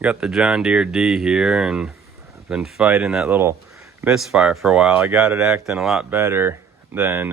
Got the John Deere D here, and I've been fighting that little misfire for a while. I got it acting a lot better than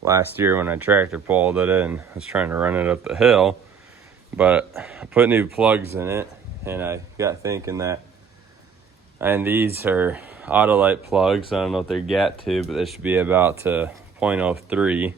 last year when I tractor pulled it and was trying to run it up the hill. But I put new plugs in it, and I got thinking that, and these are Autolite plugs. I don't know what they're GAT to, but they should be about to 0.03.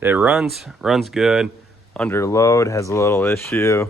It runs good. Under load has a little issue.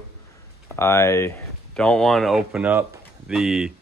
I don't want to open up the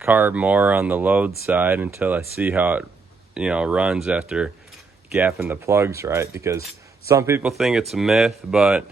carb more on the load side until I see how it, runs after gapping the plugs right, because some people think it's a myth, but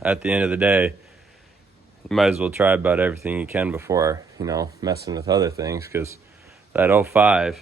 at the end of the day, you might as well try about everything you can before, messing with other things, because that 05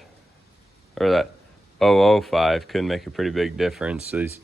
or that 005 could make a pretty big difference. So these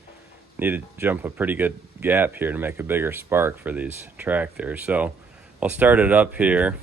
need to jump a pretty good gap here to make a bigger spark for these tractors. So I'll start it up here,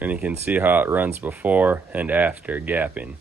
and you can see how it runs before and after gapping.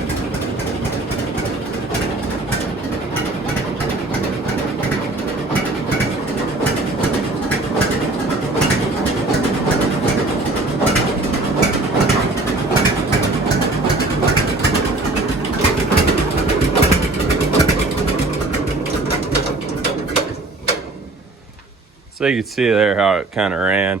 So you can see there how it kind of ran.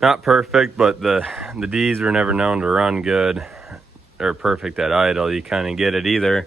Not perfect, but the D's were never known to run good or perfect at idle. You kind of get it either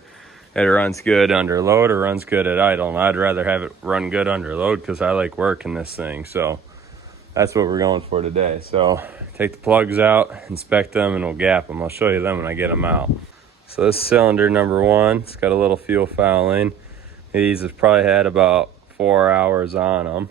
it runs good under load or runs good at idle, and I'd rather have it run good under load because I like working this thing. So that's what we're going for today. So take the plugs out, inspect them, and we'll gap them. I'll show you them when I get them out. So this cylinder number one, it's got a little fuel fouling. These have probably had about 4 hours on them.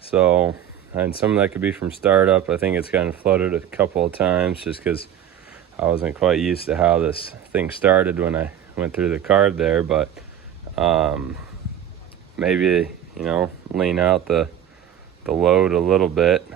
So, and some of that could be from startup. I think it's kind of flooded a couple of times just because I wasn't quite used to how this thing started when I went through the carb there. But maybe, lean out the load a little bit,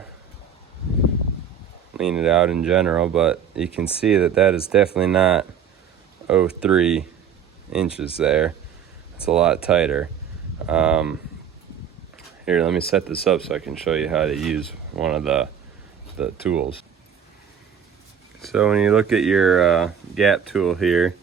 lean it out in general. But you can see that is definitely not 0.03 inches there. It's a lot tighter. Here, let me set this up so I can show you how to use one of the tools. So when you look at your gap tool here,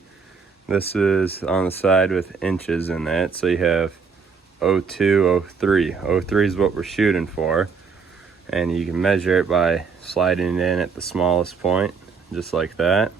this is on the side with inches in that. So you have 0.2, 0.3. 0.3 is what we're shooting for. And you can measure it by sliding it in at the smallest point, just like that.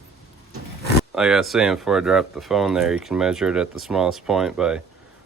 Like I was saying before I dropped the phone there, you can measure it at the smallest point by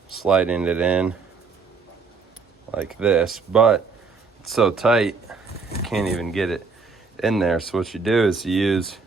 sliding it in like this, but it's so tight you can't even get it in there. So what you do is you use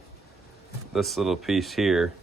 this little piece here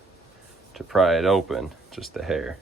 to pry it open, just a hair.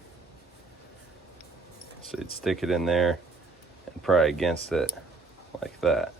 So you'd stick it in there and pry against it like that.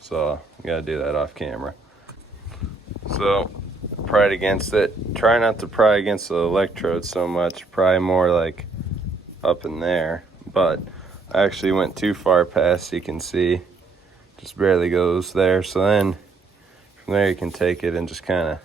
So you gotta do that off camera. So pry it against it. Try not to pry against the electrode so much, pry more like up in there. But I actually went too far past, you can see, just barely goes there. So then from there you can take it and just kind of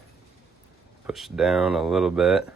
push it down a little bit.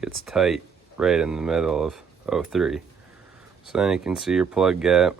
Gets tight right in the middle of 0.3. So then you can see your plug gap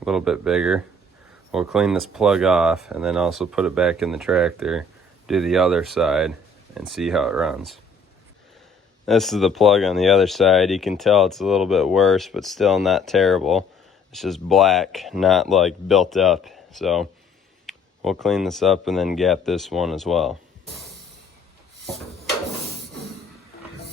a little bit bigger. We'll clean this plug off and then also put it back in the tractor, do the other side, and see how it runs. This is the plug on the other side. You can tell it's a little bit worse, but still not terrible. It's just black, not like built up. So we'll clean this up and then gap this one as well.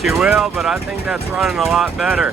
You will, but I think that's running a lot better.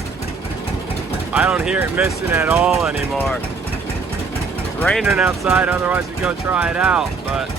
I don't hear it missing at all anymore. It's raining outside, otherwise we'd go try it out, but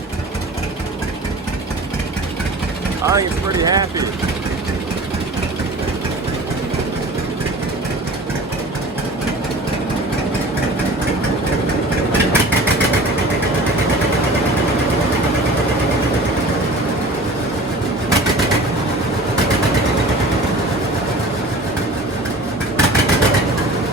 I think it's pretty happy.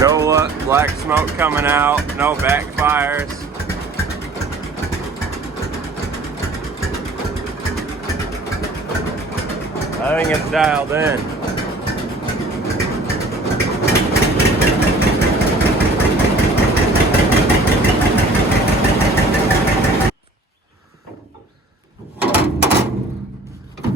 No black smoke coming out, no backfires. I think it's dialed in.